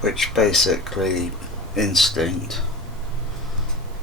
which basically instinct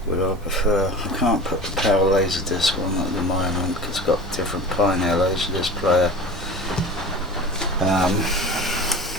would I prefer. I can't put the power Laserdisc on at the moment because it's got a different Pioneer Laserdisc player.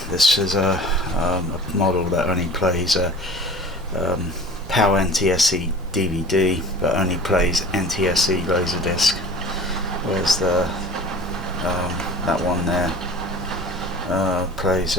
This is a model that only plays a Power NTSC DVD, but only plays NTSC Laserdisc. Whereas the that one there plays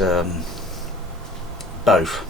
both.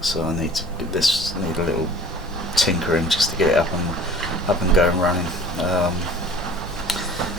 So I need to give this need a little tinkering just to get it up and going running.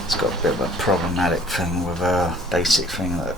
It's got a bit of a problematic thing with a basic thing that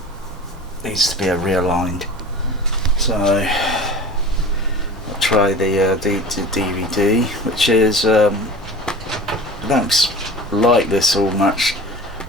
needs to be realigned. So I'll try the DVD, which is I don't like this all much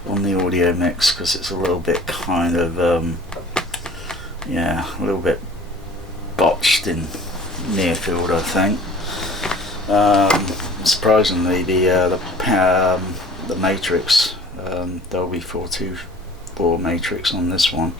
on the audio mix because it's a little bit kind of a little bit botched in near field, I think. Surprisingly, the Matrix Dolby 424 Matrix on this one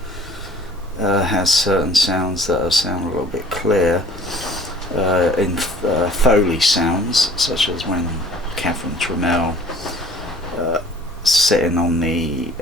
has certain sounds that sound a little bit clear in Foley sounds, such as when Catherine Trammell sitting on the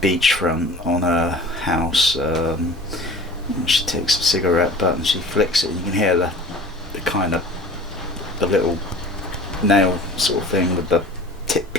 beachfront on her house. She takes a cigarette butt and she flicks it. You can hear the kind of the little nail sort of thing with the tip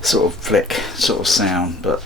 sort of flick sort of sound, but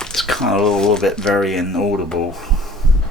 it's kind of a little bit very inaudible.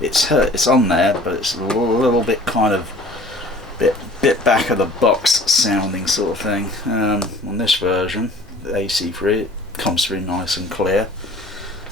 It's on there, but it's a little bit kind of bit back of the box sounding sort of thing. On this version, the AC3, it comes through nice and clear.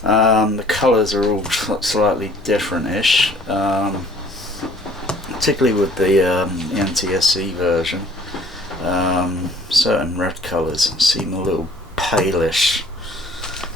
The colours are all slightly different-ish, particularly with the NTSC version. Certain red colours seem a little palish.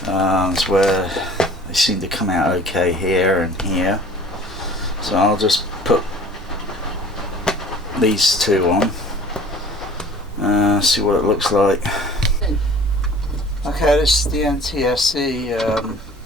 It's where they seem to come out okay here and here. So I'll just put these two on, see what it looks like. Okay, this is the NTSC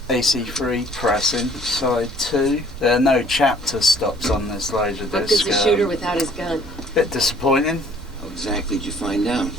AC3 pressing, side 2. There are no chapter stops on this Laserdisc. What good's a shooter without his gun? Bit disappointing. How exactly did you find out?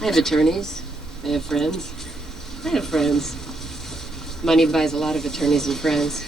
I have attorneys. I have friends. I have friends. Money buys a lot of attorneys and friends.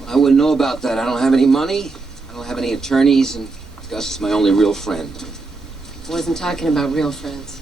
Well, I wouldn't know about that. I don't have any money. I don't have any attorneys, and Gus is my only real friend. I wasn't talking about real friends.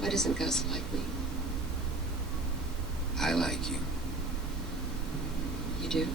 Why doesn't Gus like me? I like you. You do?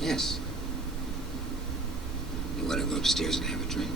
Yes. You want to go upstairs and have a drink?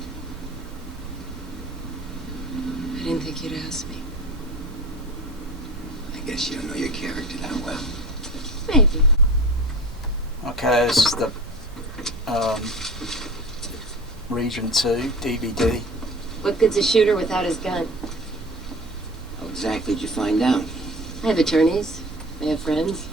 I didn't think you'd ask me. I guess you don't know your character that well. Maybe. Okay, this is the Region 2 DVD. What good's a shooter without his gun? How exactly did you find out? I have attorneys. I have friends.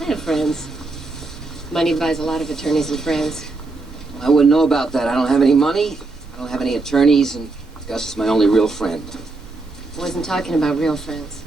I have friends. Money buys a lot of attorneys and friends. Well, I wouldn't know about that. I don't have any money. I don't have any attorneys, and Gus is my only real friend. I wasn't talking about real friends.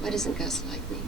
Why doesn't Gus like me?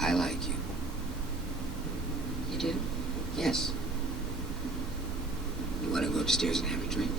I like you. You do? Yes. You want to go upstairs and have a drink?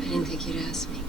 I didn't think you'd ask me.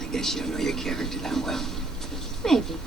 I guess you don't know your character that well. Maybe.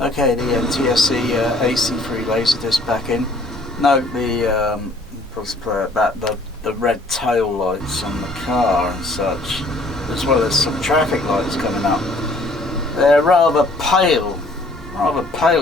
Okay, the NTSC AC3 Laserdisc back in. Note the let's play it back. The red tail lights on the car and such, as well as some traffic lights coming up. They're rather pale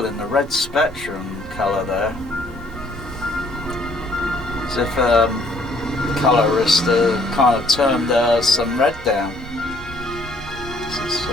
in the red spectrum colour there. As if the colourist kind of turned some red down. This is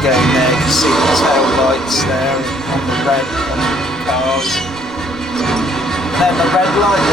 again there, you can see the tail lights there on the red cars. And then the red light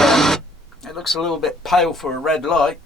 there. It looks a little bit pale for a red light.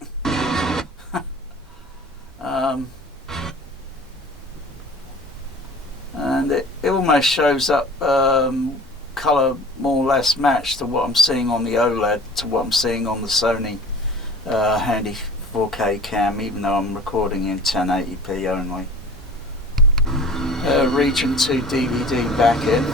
And it almost shows up colour more or less match to what I'm seeing on the OLED, to what I'm seeing on the Sony handy 4K cam, even though I'm recording in 1080p only. Region 2 DVD back in,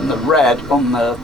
and the red on the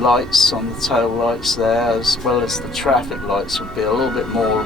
lights, on the tail lights there, as well as the traffic lights, would be a little bit more,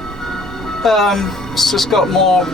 it's just got more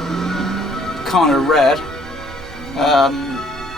kind of red.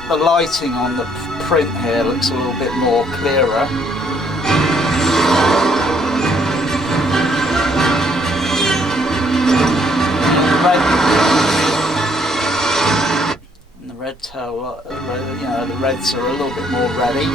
The lighting on the print here looks a little bit more clearer. And the red tail, you know, the reds are a little bit more reddy.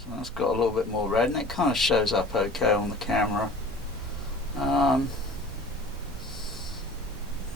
So that's got a little bit more red, and it kind of shows up okay on the camera.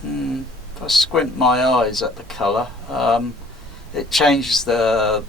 If I squint my eyes at the colour, it changes the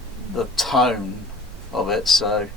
tone of it. So,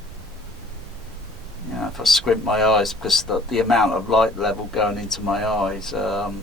you know, if I squint my eyes, because the amount of light level going into my eyes. But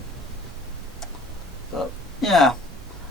yeah,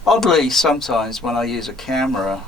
oddly, sometimes when I use a camera,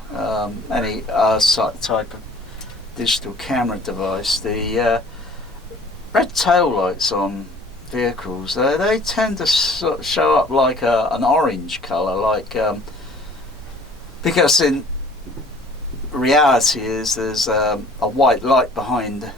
any type of digital camera device, the red tail lights on vehicles, they tend to sort of show up like an orange colour, like because in reality there's a white light behind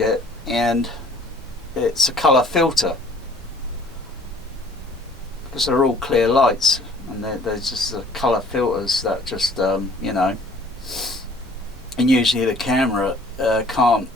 it, and it's a colour filter, because they're all clear lights, and they're just the colour filters that just you know, and usually the camera can't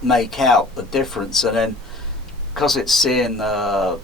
make out the difference, and then because it's seeing a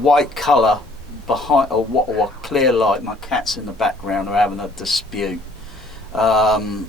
white colour behind, or a clear light. My cat's in the background are having a dispute. The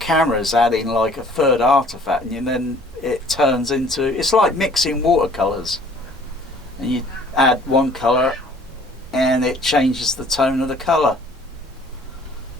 camera's adding like a third artifact, and then it turns into, it's like mixing watercolours, and you add one colour and it changes the tone of the colour.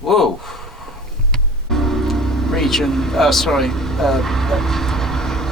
Whoa. Region, sorry,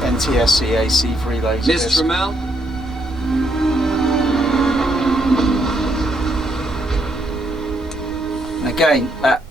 NTSC AC3 Laserdisc. Miss Trammell? And again, that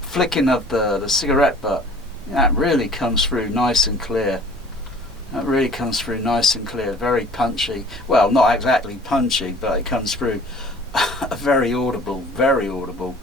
flicking of the cigarette butt, that really comes through nice and clear. That really comes through nice and clear, very punchy. Well, not exactly punchy, but it comes through very audible, very audible.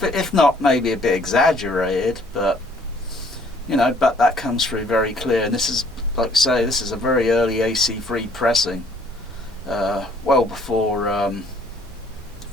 If not maybe a bit exaggerated, but you know, but that comes through very clear. And this is, like I say, this is a very early AC3 pressing, well before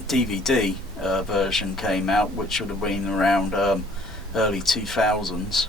DVD version came out, which would have been around early 2000s.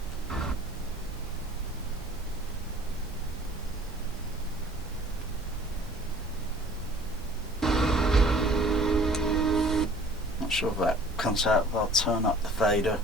Not sure if that comes out, but I'll turn up the fader.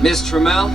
Miss Trammell?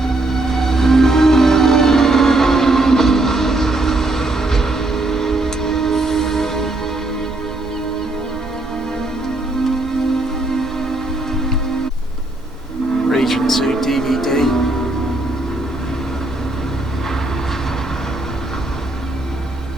Region 2 DVD.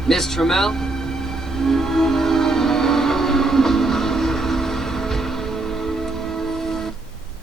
Miss Trammell?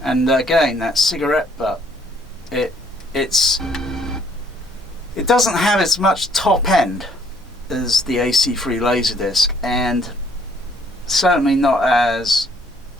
And again, that cigarette butt, it doesn't have as much top end as the AC3 Laserdisc, and certainly not as,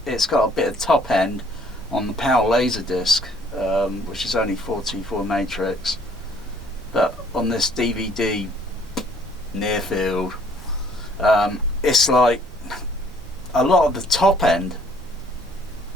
it's got a bit of top end on the Power Laserdisc, which is only 424 matrix, but on this DVD near field, it's like a lot of the top end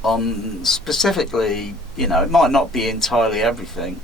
on, specifically, you know, it might not be entirely everything.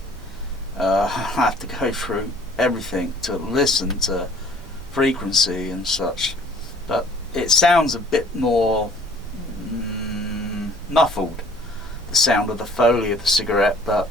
I have to go through everything to listen to frequency and such, but it sounds a bit more muffled, the sound of the Foley of the cigarette, but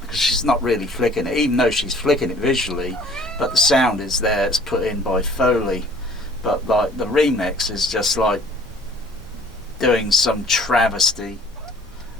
because she's not really flicking it, even though she's flicking it visually, but the sound is there, it's put in by Foley. But like the remix is just like doing some travesty.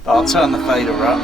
But I'll turn the fader up.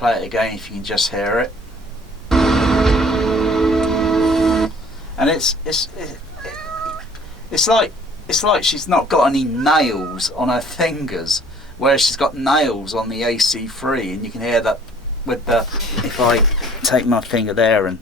play it again if you can just hear it. And it's like she's not got any nails on her fingers, whereas she's got nails on the AC3, and you can hear that with the, if I take my finger there and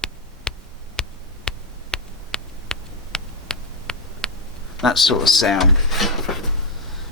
that sort of sound.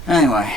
Anyway.